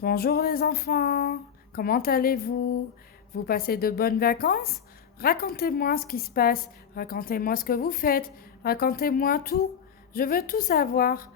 Bonjour les enfants, comment allez-vous? Vous passez de bonnes vacances? Racontez-moi ce qui se passe, racontez-moi ce que vous faites, racontez-moi tout. Je veux tout savoir.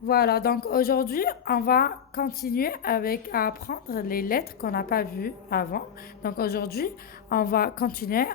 Voilà, donc aujourd'hui, on va continuer à apprendre les lettres qu'on n'a pas vues avant. Donc aujourd'hui, on va continuer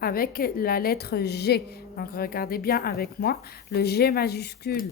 avec la lettre G. Donc regardez bien avec moi, le G majuscule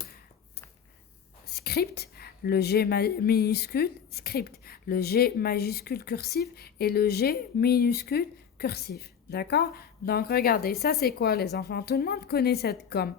script, le G minuscule script, le G majuscule cursif et le G minuscule cursif. D'accord? Donc regardez, ça c'est quoi les enfants? Tout le monde connaît cette gomme.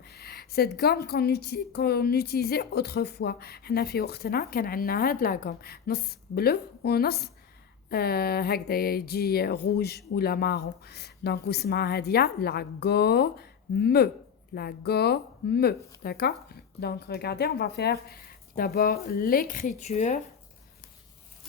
Cette gomme qu'on utilisait autrefois. احنا في وقتنا كان عندنا هاد لا gomme. نص bleu ونص هكذا يجي rouge ولا marron. Donc واسمها هادية la gomme. La gomme. D'accord? Donc regardez, on va faire d'abord l'écriture.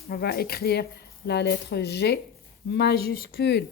On va écrire la lettre G majuscule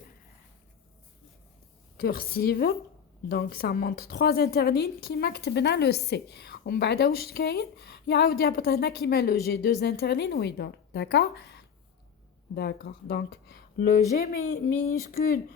cursive. Donc ça montre 3 interlignes كيما كتبنا le C. ومن بعد واش كاين يعاود يهبط هنا كيما le G 2 interlignes ويدور. D'accord? D'accord. Donc le G minuscule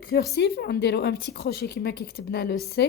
cursif نديرو un petit crochet كيما كي كتبنا le C.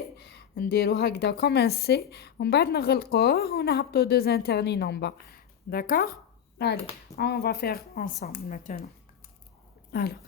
نديرو هكذا comme un C ومن بعد نغلقوه ونهبطو 2 interlignes en bas. D'accord? Allez, on va faire ensemble maintenant. Alors,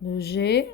le G,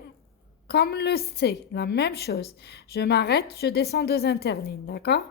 comme le C, la même chose. Je m'arrête, je descends 2 interlignes, d'accord?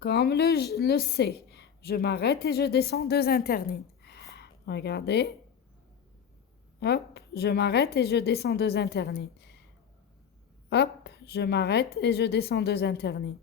Comme le C, je m'arrête et je descends 2 interlignes. Regardez. Hop, je m'arrête et je descends 2 interlignes. Hop, je m'arrête et je descends 2 interlignes.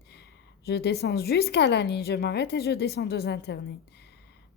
Je descends jusqu'à la ligne, je m'arrête et je descends 2 interlignes.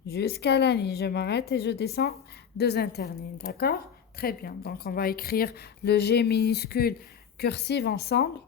Jusqu'à la ligne, je m'arrête et je descends 2 interlignes, d'accord? Très bien, donc on va écrire le G minuscule cursive ensemble,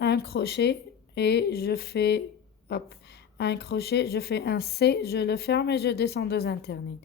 un crochet et je fais, hop, un crochet, je fais un C, je le ferme et je descends 2 interlignes.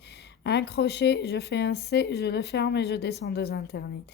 Un crochet, je fais un C, je le ferme et je descends 2 interlignes.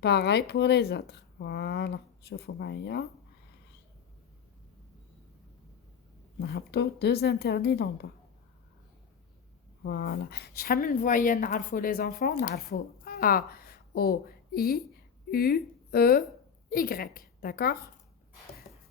Pareil pour les autres. Voilà, je fais معايا. نهبطو 2 interlignes en bas. Voilà. شحال من voyelles نعرفوا les enfants نعرفوا A, O, I, U, E, Y. D'accord?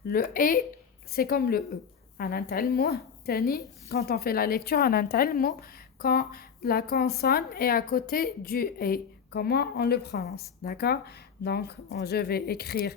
Le E, c'est comme le E. هنتعلموه تاني quand on fait la lecture هنتعلمو quand la consonne est à côté du E. Comment on le prononce. D'accord? Donc, je vais écrire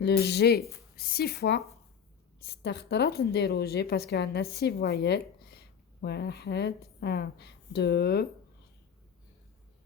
le G 6 fois. ست خطرات نديرو G parce qu'il y a 6 voyelles. 1, 2,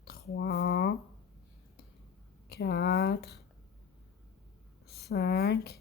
3, 4, 5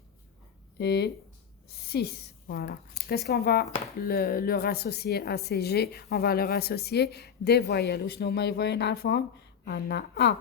et 6. Voilà. Qu'est-ce qu'on va leur associer à ces G? On va leur associer des voyelles. Ou sinon, les voyelles dans le fond, on a A,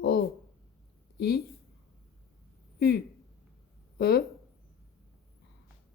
O, I, U, E,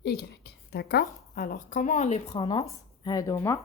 Y. D'accord? Alors, comment on les prononce? Aide-moi.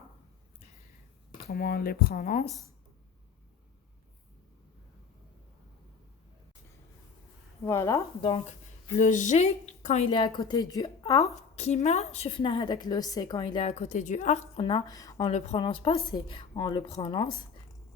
Comment on les prononce? Voilà, donc le G quand il est à côté du A, كيما شفنا هذاك le C quand il est à côté du A, on le prononce pas C, on le prononce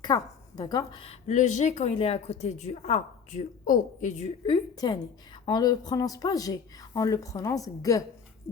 K, d'accord? Le G quand il est à côté du A, du O et du U, تاني, on le prononce pas G, on le prononce G,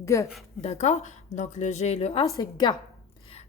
G, d'accord? Donc le G et le A c'est Ga,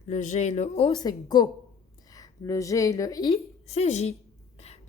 le G et le O c'est Go, le G et le I c'est J,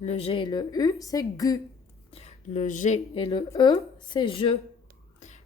le G et le U c'est Gu. Le G et le E, c'est je.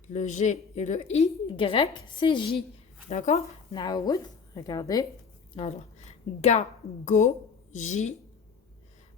Le G et le I, grec, c'est J. D'accord? Naoud, regardez. Alors, ga, go, J.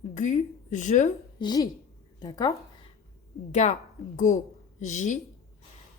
Gu, je, J. D'accord? Ga, go, J.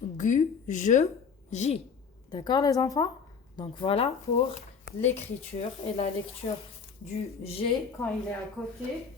Gu, je, J. D'accord, les enfants? Donc, voilà pour l'écriture et la lecture du G quand il est à côté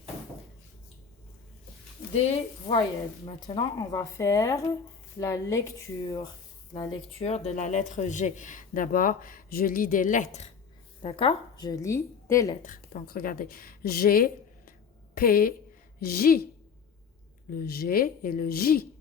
des voyelles. Maintenant, on va faire la lecture de la lettre G. D'abord, je lis des lettres. D'accord? Je lis des lettres. Donc, regardez. G, P, J. Le G et le J.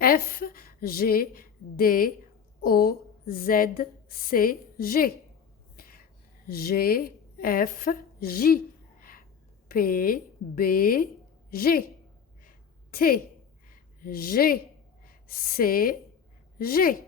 F, G, D, O, Z, C, G. G, F, J. P, B, G. T, G, C, G.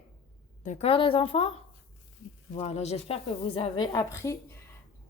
D'accord les enfants? Voilà, j'espère que vous avez appris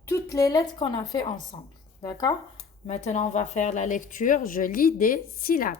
toutes les lettres qu'on a fait ensemble. D'accord? Maintenant, on va faire la lecture. Je lis des syllabes.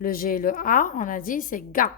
Le G et le A, on a dit c'est ga.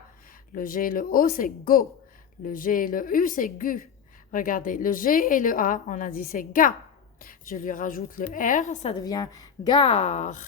Le G et le O, c'est go. Le G et le U, c'est gu. Regardez, le G et le A, on a dit c'est ga. Je lui rajoute le R, ça devient gare.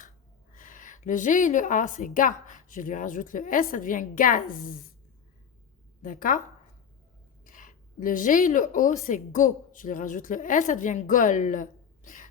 Le G et le A, c'est ga. Je lui rajoute le S, ça devient gaz. D'accord? Le G et le O, c'est go. Je lui rajoute le L, ça devient gol.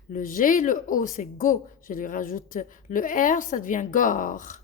Le G et le O, c'est go. Je lui rajoute le R, ça devient gore.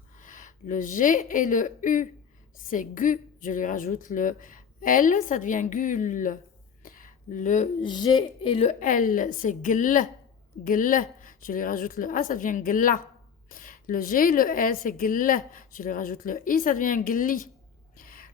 Le G et le U, c'est gu. Je lui rajoute le L, ça devient gul. Le G et le L, c'est gl. Gl. Je lui rajoute le A, ça devient gla. Le G et le L, c'est gl. Je lui rajoute le I, ça devient gli.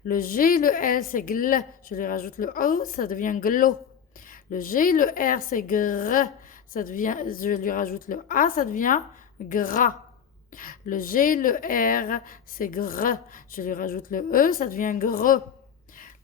Le G et le L, c'est gl. Je lui rajoute le O, ça devient glo. Le G et le R, c'est gr. Je lui rajoute le A, ça devient gras. Le G et le R, c'est gr. Je lui rajoute le E, ça devient gros.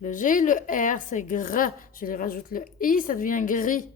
Le G et le R, c'est gr. Je lui rajoute le I, ça devient gris.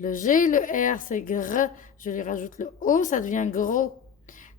Le G et le R, c'est gr. Je lui rajoute le O, ça devient gros.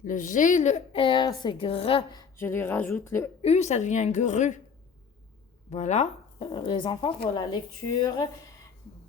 Le G et le R, c'est gr. Je lui rajoute le U, ça devient gru. Voilà, les enfants, pour la lecture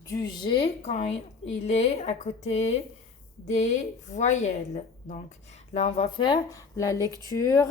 du G quand il est à côté des voyelles. Donc là, on va faire la lecture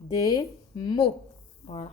des mots. Voilà.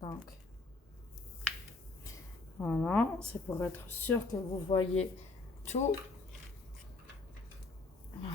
Donc, voilà, c'est pour être sûr que vous voyez tout. Voilà.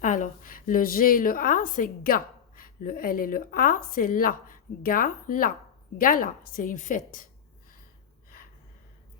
Alors, le G et le A, c'est ga. Le L et le A, c'est la. Ga-la. Gala, c'est une fête.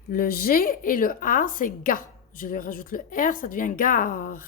Le G et le A, c'est ga. Je lui rajoute le R, ça devient gare.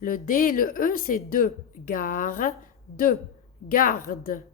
Le D et le E, c'est de. Gare, de. Garde.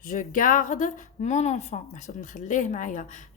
Je garde mon enfant.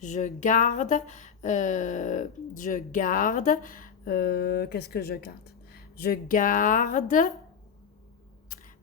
Je garde. Je garde. Qu'est-ce que je garde? Je garde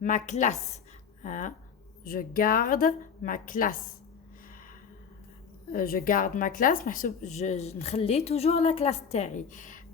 ma classe. Hein? Je garde ma classe. Je garde ma classe. Je نخلي toujours la classe تاعي.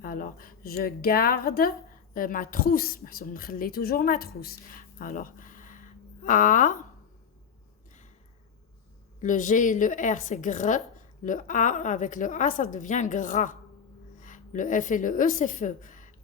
Alors, je garde ma trousse. Je نخلي toujours ma trousse. Alors, A. Le G et le R, c'est gr. Le A, avec le A, ça devient gras. Le F et le E, c'est feu.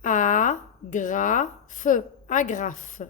Agrafe. Agrafe.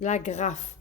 L'agrafe.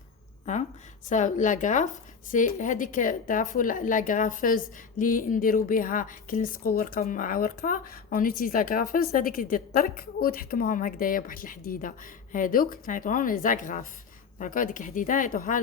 Hein? Ça, l'agrafe, c'est هذيك تعرفوا l'agrafeuse اللي نديروا بها كي نلصقوا ورقه مع ورقه اون يوتيليز l'agrafeuse هذيك اللي تطرك وتحكمهم هكذايا بواحد الحديده هذوك نعيطوهم لي زاغراف داكو هذيك الحديده نعيطوها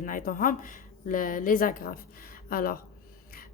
نعيطوهم les agrafes. Alors,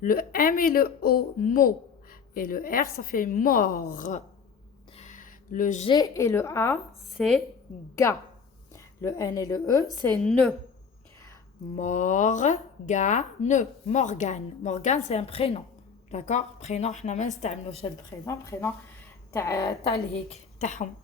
le M et le O, mot. Et le R, ça fait mort. Le G et le A, c'est ga. Le N et le E, c'est ne. Morgane. Morgane. Morgane, c'est un prénom. D'accord? Prénom, احنا ما نستعملوش هاد البرينون. Prénom تاع الهيك تاعهم.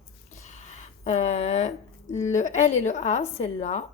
Le L et le A, c'est là.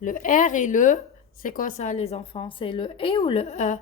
Le R et le... C'est quoi ça, les enfants? C'est le E ou le E?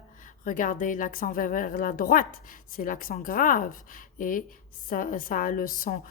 Regardez, l'accent vers la droite, c'est l'accent grave. Et ça a le son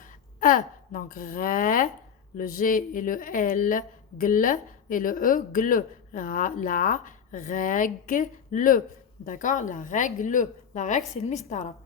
E. Donc, ré, le G et le L, gl, et le E, gle. La règle. D'accord? La règle. La règle, c'est le mistara.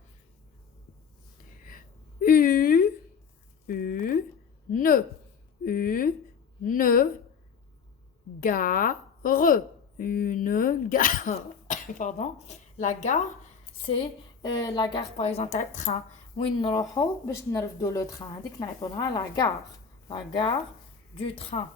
Ne. Gare. Une gare. Pardon. La gare, c'est la gare, par exemple, un train. وين نروحو باش نرفدو لو train. هذيك نعيطولها la gare. La gare du train.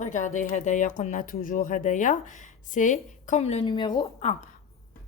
Regardez, هدايا قلنا toujours هدايا. C'est comme le numéro 1.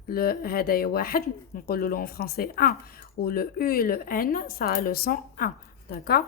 Le هدايا واحد نقولوا له en français 1. Ou le U et le N, ça a le son 1. D'accord?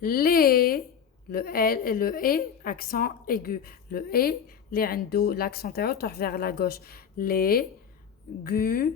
Les Le L et le E, accent aigu. Le E, les عنده l'accent aigu vers la gauche. Légumes.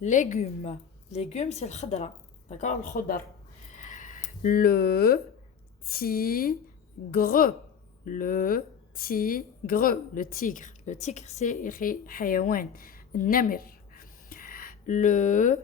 Légumes. Légumes, c'est le khadra. D'accord? Le khudar. Le tigre. Le tigre. Le tigre. Le tigre, c'est حيوان. النمر. Le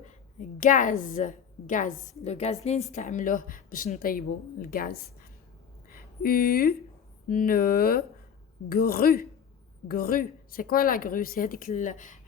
gaz. Gaz. Le gaz, اللي نستعملوه باش نطيبو الغاز. Une grue. Grue. C'est quoi la grue? C'est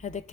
هذيك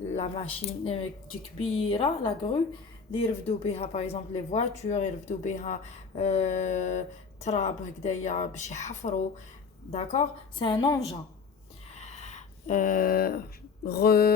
la machine كبيرة, la grue. اللي يرفدوا بها par exemple les voitures, يرفدوا بها تراب هكذايا باش يحفروا. D'accord? C'est un engin. Regarde.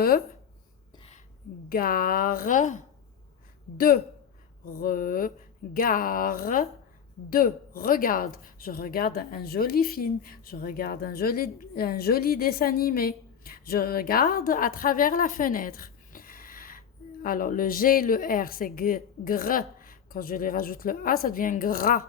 Regarde. Je regarde un joli film. Je regarde un joli dessin animé. Je regarde à travers la fenêtre. Alors, le G et le R, c'est gr. Quand je les rajoute le A, ça devient gras.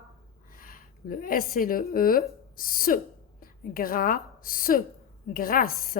Le S et le E, se. Grasse. Grasse.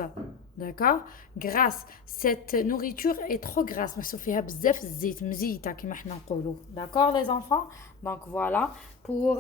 D'accord? Grasse. Cette nourriture est trop grasse. D'accord, les enfants? Donc voilà pour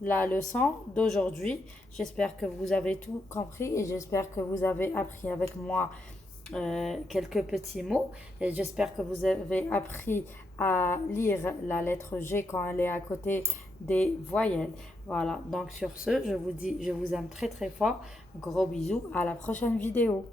la leçon d'aujourd'hui. J'espère que vous avez tout compris et j'espère que vous avez appris avec moi quelques petits mots. Et j'espère que vous avez appris à lire la lettre G quand elle est à côté des voyelles. Voilà, donc sur ce, je vous dis, je vous aime très très fort. Gros bisous, à la prochaine vidéo.